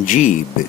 জীব,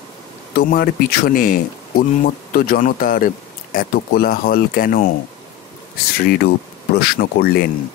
তোমার পিছনে উন্মত্ত জনতার এত কোলাহল কেন? শ্রীরূপ প্রশ্ন করলেন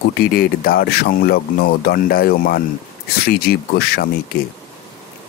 কুটিরের দ্বার সংলগ্ন দণ্ডায়মান শ্রীজীব গোস্বামীকে।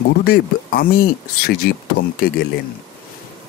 গুরুদেব, আমি। শ্রীজীব থমকে গেলেন।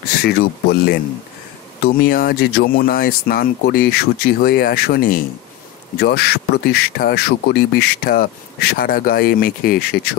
শ্রীরূপ বললেন, তুমি আজ যমুনায় স্নান করে শুচি হয়ে আসনি। যশ প্রতিষ্ঠা শুকরী বিষ্ঠা সারা গায়ে মেখে এসেছ।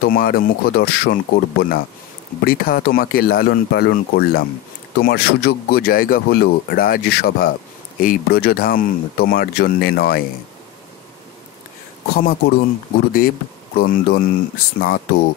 তোমার মুখদর্শন করব না, বৃথা তোমাকে লালন পালন করলাম। তোমার সুযোগ্য জায়গা হলো রাজসভা, এই ব্রজধাম তোমার জন্যে নয়। ক্ষমা করুন গুরুদেব। ক্রন্দন স্নাত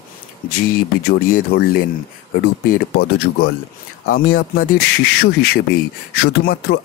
জীব জড়িয়ে ধরলেন রূপের পদযুগল। আমি আপনাদের শিষ্য হিসেবেই শুধুমাত্র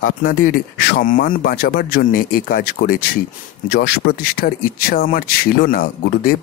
আপনাদের সম্মান বাঁচাবার জন্যে এ কাজ করেছি। যশ প্রতিষ্ঠার ইচ্ছা আমার ছিল না গুরুদেব।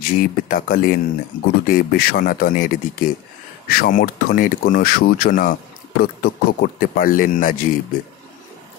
জীব তাকালেন গুরুদেব সনাতনের দিকে। সমর্থনের কোনো সূচনা প্রত্যক্ষ করতে পারলেন না জীব।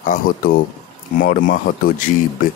আহত মর্মাহত জীব,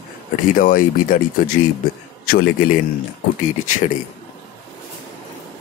হৃদয় বিদারিত জীব চলে গেলেন কুটির ছেড়ে।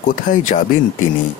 কোথায় যাবেন তিনি?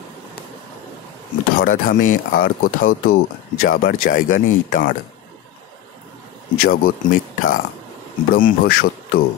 ধরাধামে আর কোথাও তো যাবার জায়গা নেই তাঁর। জগৎ মিথ্যা, ব্রহ্ম সত্য।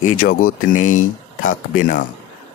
এ জগৎ নেই, থাকবে না।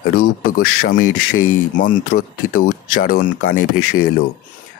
রূপ গোস্বামীর সেই মন্ত্রোত্থিত উচ্চারণ কানে ভেসে এলো,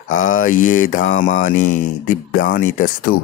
আ ইয়ে ধামানি দিব্যানি তস্তু।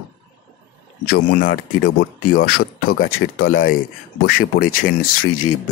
যমুনার তীরবর্তী অশ্বত্থ গাছের তলায় বসে পড়েছেন শ্রীজীব।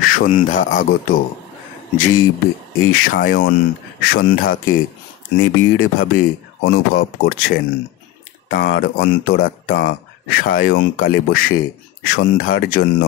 সন্ধ্যা আগত। জীব এই সায়ন সন্ধ্যাকে নিবিড়ভাবে অনুভব করছেন। তাঁর অন্তরাত্মা সায়ংকালে বসে সন্ধ্যার জন্য,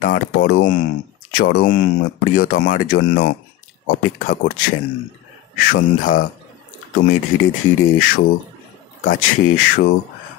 তাঁর পরম চরম প্রিয়তমার জন্য অপেক্ষা করছেন। সন্ধ্যা, তুমি ধীরে ধীরে এসো, কাছে এসো,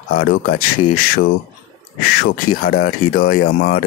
আরও কাছে এসো। সখীহারা হৃদয় আমার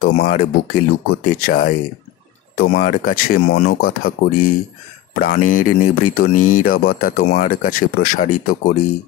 তোমার বুকে লুকোতে চায়। তোমার কাছে মনোকথা করি, প্রাণের নিভৃত নীরবতা তোমার কাছে প্রসারিত করি।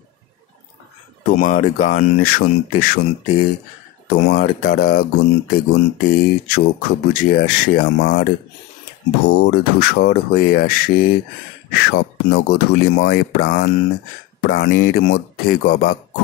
তোমার গান শুনতে শুনতে, তোমার তারা গুনতে গুনতে চোখ বুজে আসে আমার। ভোর ধূসর হয়ে আসে, স্বপ্ন গধূলিময় প্রাণ প্রাণের মধ্যে গবাক্ষ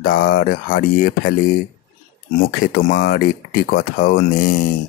দ্বার হারিয়ে ফেলে। মুখে তোমার একটি কথাও নেই,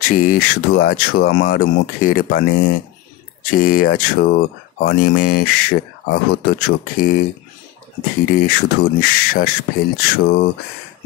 চেয়ে শুধু আছো আমার মুখের পানে। চেয়ে আছো অনিমেষ আহত চোখে। ধীরে শুধু নিঃশ্বাস ফেলছ,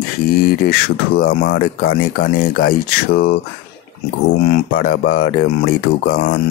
ধীরে শুধু আমার কানে কানে গাইছ ঘুম পাড়াবার মৃদু গান।